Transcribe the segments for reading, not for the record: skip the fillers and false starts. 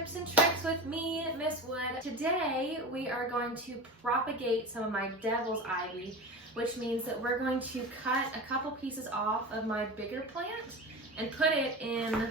Tips and Tricks with me, Miss Wood. Today we are going to propagate some of my devil's ivy, which means that we're going to cut a couple pieces off of my bigger plant and put it in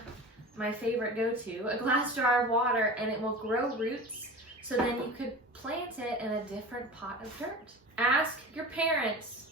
my favorite go-to, a glass jar of water, and it will grow roots, so then you could plant it in a different pot of dirt. Ask your parents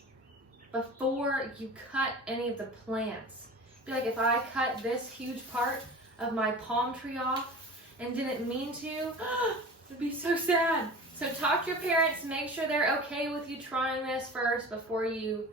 before you cut any of the plants. Be like, if I cut this huge part of my palm tree off and didn't mean to, it'd be so sad. So talk to your parents, make sure they're okay with you trying this first before you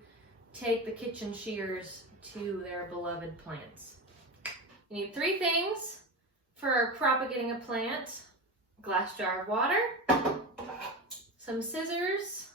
take the kitchen shears to their beloved plants. You need 3 things for propagating a plant: a glass jar of water, some scissors,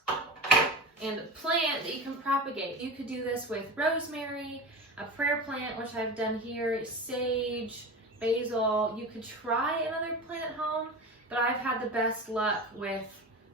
and a plant that you can propagate. You could do this with rosemary, a prayer plant, which I've done here, sage, basil. You could try another plant at home, but I've had the best luck with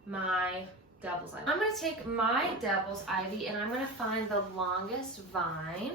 my devil's ivy. I'm going to take my devil's ivy and I'm going to find the longest vine,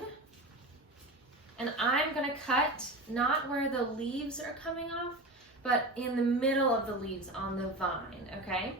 and I'm going to cut not where the leaves are coming off, but in the middle of the leaves on the vine, okay?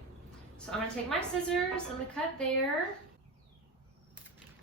So I'm going to take my scissors, I'm going to cut there,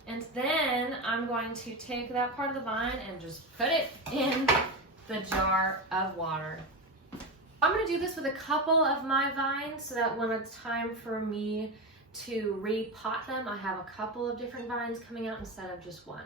and then I'm going to take that part of the vine and just put it in the jar of water. I'm going to do this with a couple of my vines so that when it's time for me to repot them, I have a couple of different vines coming out instead of just one.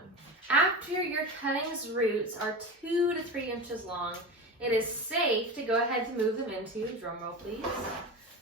After your cuttings roots are 2 to 3 inches long, it is safe to go ahead to move them into, drum roll please,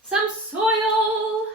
some soil.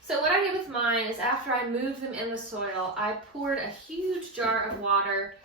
So what I did with mine is after I moved them in the soil, I poured a huge jar of water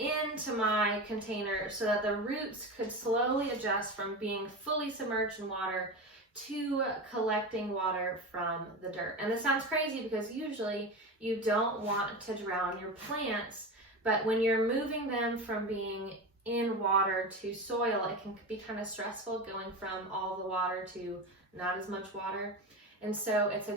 into my container so that the roots could slowly adjust from being fully submerged in water to collecting water from the dirt. And this sounds crazy because usually you don't want to drown your plants, but when you're moving them from being in water to soil, it can be kind of stressful going from all the water to not as much water. And so it's a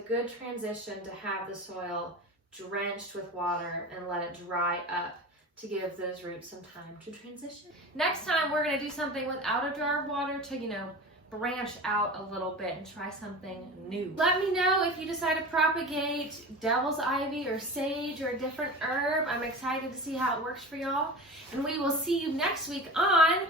good transition to have the soil drenched with water and let it dry up to give those roots some time to transition. Next time we're gonna do something without a jar of water to, branch out a little bit and try something new. Let me know if you decide to propagate devil's ivy or sage or a different herb. I'm excited to see how it works for y'all. And we will see you next week on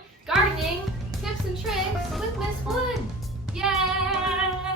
Gardening Tips and Tricks with Miss Wood. Yay!